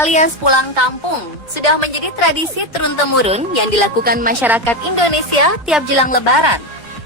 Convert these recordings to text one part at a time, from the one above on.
alias pulang kampung sudah menjadi tradisi turun-temurun yang dilakukan masyarakat Indonesia tiap jelang Lebaran.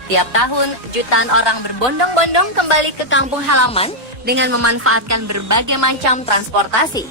Tiap tahun, jutaan orang berbondong-bondong kembali ke kampung halaman dengan memanfaatkan berbagai macam transportasi.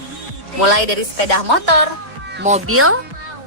Mulai dari sepeda motor, mobil,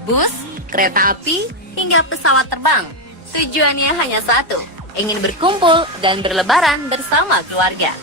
bus, kereta api, hingga pesawat terbang. Tujuannya hanya satu, ingin berkumpul dan berlebaran bersama keluarga.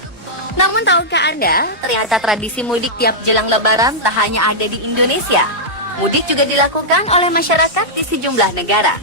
Namun tahukah Anda, ternyata tradisi mudik tiap jelang Lebaran tak hanya ada di Indonesia. Mudik juga dilakukan oleh masyarakat di sejumlah negara.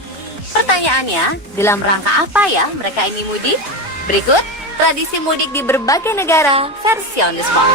Pertanyaannya, dalam rangka apa ya mereka ini mudik? Berikut tradisi mudik di berbagai negara versi on the spot.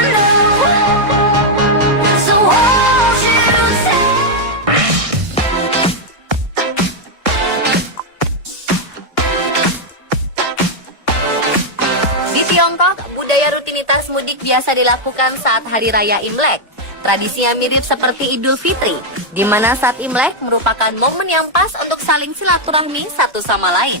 Tiongkok, budaya rutinitas mudik biasa dilakukan saat Hari Raya Imlek. Tradisinya mirip seperti Idul Fitri, di mana saat Imlek merupakan momen yang pas untuk saling silaturahmi satu sama lain.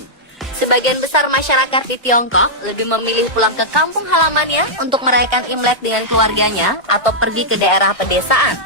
Sebagian besar masyarakat di Tiongkok lebih memilih pulang ke kampung halamannya untuk merayakan Imlek dengan keluarganya atau pergi ke daerah pedesaan.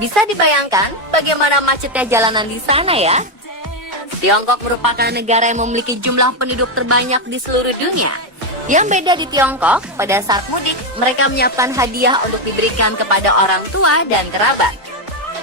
Bisa dibayangkan bagaimana macetnya jalanan di sana ya? Tiongkok merupakan negara yang memiliki jumlah penduduk terbanyak di seluruh dunia. Yang beda di Tiongkok, pada saat mudik, mereka menyiapkan hadiah untuk diberikan kepada orang tua dan kerabat.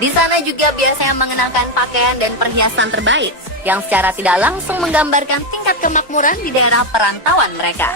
Di sana juga biasanya mengenakan pakaian dan perhiasan terbaik, yang secara tidak langsung menggambarkan tingkat kemakmuran di daerah perantauan mereka.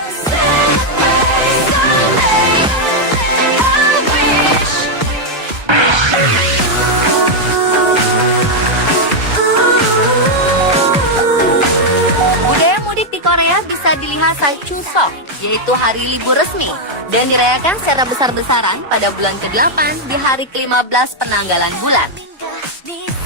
Korea bisa dilihat saat Chuseok, yaitu hari libur resmi, dan dirayakan secara besar-besaran pada bulan ke-8 di hari ke-15 penanggalan bulan.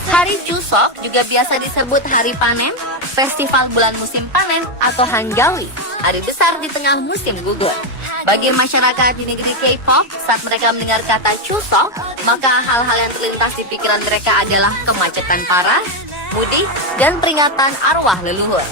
Hari Chuseok juga biasa disebut hari panen, festival bulan musim panen, atau Hanggawi, hari besar di tengah musim gugur. Bagi masyarakat di negeri K-pop, saat mereka mendengar kata Chuseok, maka hal-hal yang terlintas di pikiran mereka adalah kemacetan parah, mudik, dan peringatan arwah leluhur.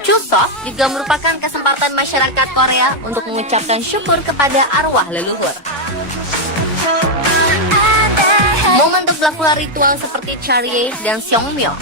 Chuseok juga merupakan kesempatan masyarakat Korea untuk mengucapkan syukur kepada arwah leluhur. Momen untuk melakukan ritual seperti Charye dan Seongmyo,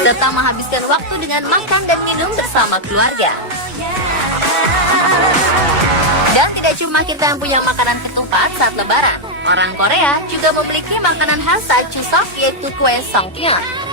serta menghabiskan waktu dengan makan dan minum bersama keluarga. Dan tidak cuma kita yang punya makanan ketupat saat Lebaran, orang Korea juga memiliki makanan khas saat Chuseok, yaitu kue Songpyeon.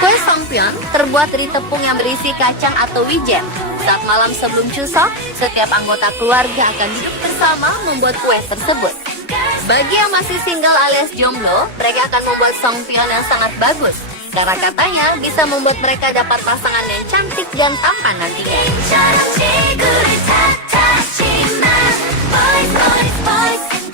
Kue Songpyeon terbuat dari tepung yang berisi kacang atau wijen. Saat malam sebelum Chuseok, setiap anggota keluarga akan duduk bersama membuat kue tersebut. Bagi yang masih single alias jomblo, mereka akan membuat Songpyeon yang sangat bagus, karena katanya bisa membuat mereka dapat pasangan yang cantik dan tampan nantinya.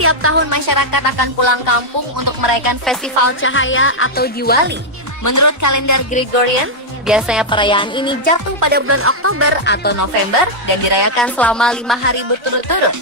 Tiap tahun masyarakat akan pulang kampung untuk merayakan festival cahaya atau Diwali. Menurut kalender Gregorian, biasanya perayaan ini jatuh pada bulan Oktober atau November dan dirayakan selama 5 hari berturut-turut.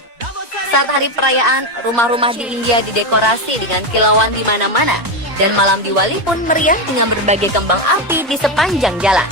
Saat hari perayaan, rumah-rumah di India didekorasi dengan kilauan di mana-mana, dan malam Diwali pun meriah dengan berbagai kembang api di sepanjang jalan.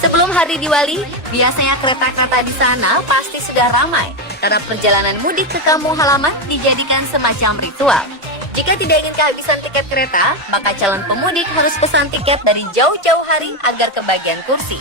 Sebelum hari Diwali, biasanya kereta-kereta di sana pasti sudah ramai, karena perjalanan mudik ke kampung halaman dijadikan semacam ritual. Jika tidak ingin kehabisan tiket kereta, maka calon pemudik harus pesan tiket dari jauh-jauh hari agar kebagian kursi.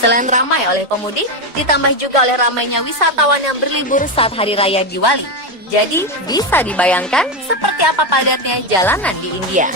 Selain ramai oleh pemudik, ditambah juga oleh ramainya wisatawan yang berlibur saat Hari Raya Diwali. Jadi, bisa dibayangkan seperti apa padatnya jalanan di India.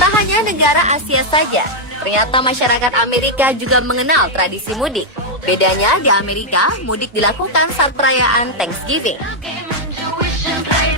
Tak hanya negara Asia saja, ternyata masyarakat Amerika juga mengenal tradisi mudik. Bedanya di Amerika, mudik dilakukan saat perayaan Thanksgiving.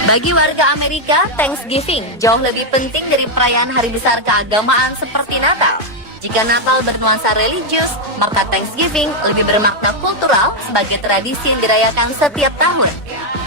Bagi warga Amerika, Thanksgiving jauh lebih penting dari perayaan hari besar keagamaan seperti Natal. Jika Natal bernuansa religius, maka Thanksgiving lebih bermakna kultural sebagai tradisi yang dirayakan setiap tahun.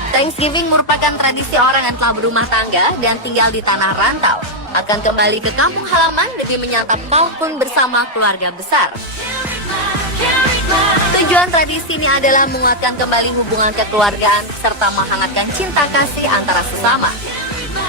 Thanksgiving merupakan tradisi orang yang telah berumah tangga dan tinggal di tanah rantau. akan kembali ke kampung halaman demi menyantap maupun bersama keluarga besar. Tujuan tradisi ini adalah menguatkan kembali hubungan kekeluargaan serta menghangatkan cinta kasih antara sesama.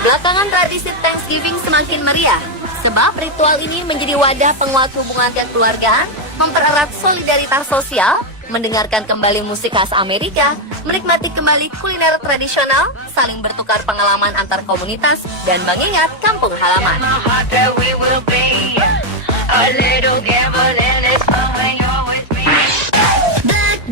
Belakangan tradisi Thanksgiving semakin meriah, sebab ritual ini menjadi wadah penguat hubungan kekeluargaan, mempererat solidaritas sosial, mendengarkan kembali musik khas Amerika, menikmati kembali kuliner tradisional, saling bertukar pengalaman antar komunitas, dan mengingat kampung halaman.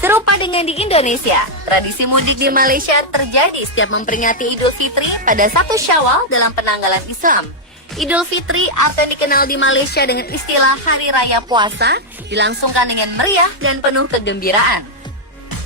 Serupa dengan di Indonesia, tradisi mudik di Malaysia terjadi setiap memperingati Idul Fitri pada 1 Syawal dalam penanggalan Islam. Idul Fitri atau yang dikenal di Malaysia dengan istilah Hari Raya Puasa dilangsungkan dengan meriah dan penuh kegembiraan.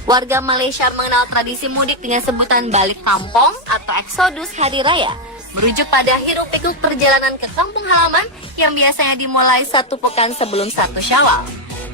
Warga Malaysia mengenal tradisi mudik dengan sebutan balik kampung atau eksodus Hari Raya, merujuk pada hiruk-pikuk perjalanan ke kampung halaman yang biasanya dimulai 1 pekan sebelum 1 Syawal.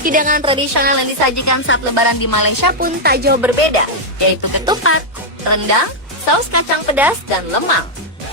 Hidangan tradisional yang disajikan saat lebaran di Malaysia pun tak jauh berbeda, yaitu ketupat, rendang, saus kacang pedas, dan lemang.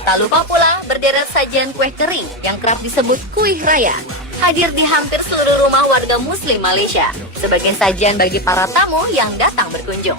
Tak lupa pula berderet sajian kue kering yang kerap disebut kuih raya, hadir di hampir seluruh rumah warga muslim Malaysia sebagai sajian bagi para tamu yang datang berkunjung.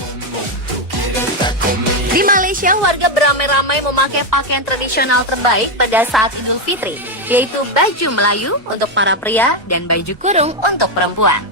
Di Malaysia, warga beramai-ramai memakai pakaian tradisional terbaik pada saat Idul Fitri, yaitu baju Melayu untuk para pria dan baju kurung untuk perempuan.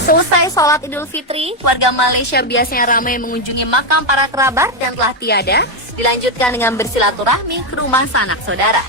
Selesai sholat Idul Fitri, warga Malaysia biasanya ramai mengunjungi makam para kerabat yang telah tiada, dilanjutkan dengan bersilaturahmi ke rumah sanak saudara.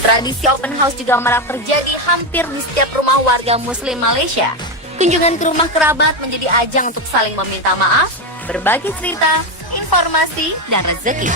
Tradisi open house juga marak terjadi hampir di setiap rumah warga muslim Malaysia. Kunjungan ke rumah kerabat menjadi ajang untuk saling meminta maaf, berbagi cerita, informasi, dan rezeki.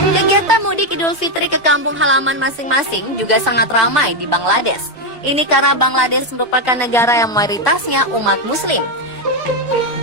Kegiatan mudik Idul Fitri ke kampung halaman masing-masing juga sangat ramai di Bangladesh. Ini karena Bangladesh merupakan negara yang mayoritasnya umat muslim.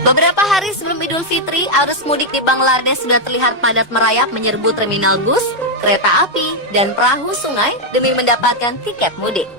Beberapa hari sebelum Idul Fitri, arus mudik di Bangladesh sudah terlihat padat merayap menyerbu terminal bus, kereta api, dan perahu sungai demi mendapatkan tiket mudik.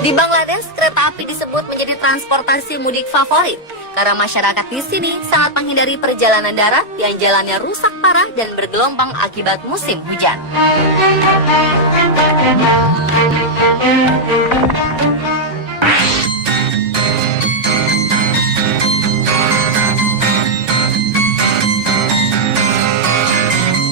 Di Bangladesh, kereta api disebut menjadi transportasi mudik favorit karena masyarakat di sini sangat menghindari perjalanan darat yang jalannya rusak parah dan bergelombang akibat musim hujan.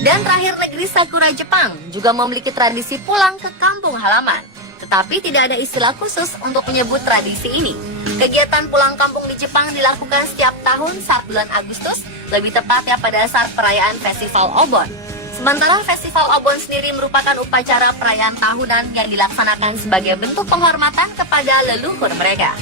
Dan terakhir, negeri Sakura Jepang juga memiliki tradisi pulang ke kampung halaman. Tetapi tidak ada istilah khusus untuk menyebut tradisi ini. Kegiatan pulang kampung di Jepang dilakukan setiap tahun saat bulan Agustus, lebih tepatnya pada saat perayaan Festival Obon. Sementara Festival Obon sendiri merupakan upacara perayaan tahunan yang dilaksanakan sebagai bentuk penghormatan kepada leluhur mereka.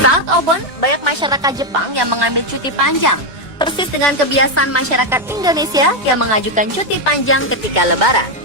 Saat Obon, banyak masyarakat Jepang yang mengambil cuti panjang, persis dengan kebiasaan masyarakat Indonesia yang mengajukan cuti panjang ketika Lebaran.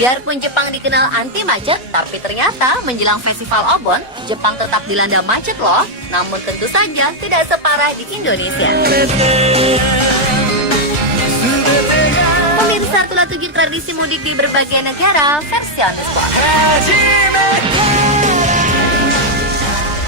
Biarpun Jepang dikenal anti macet, tapi ternyata menjelang Festival Obon, Jepang tetap dilanda macet loh. Namun tentu saja tidak separah di Indonesia. Pemirsa, itulah tujuh tradisi mudik di berbagai negara versi On The Spot.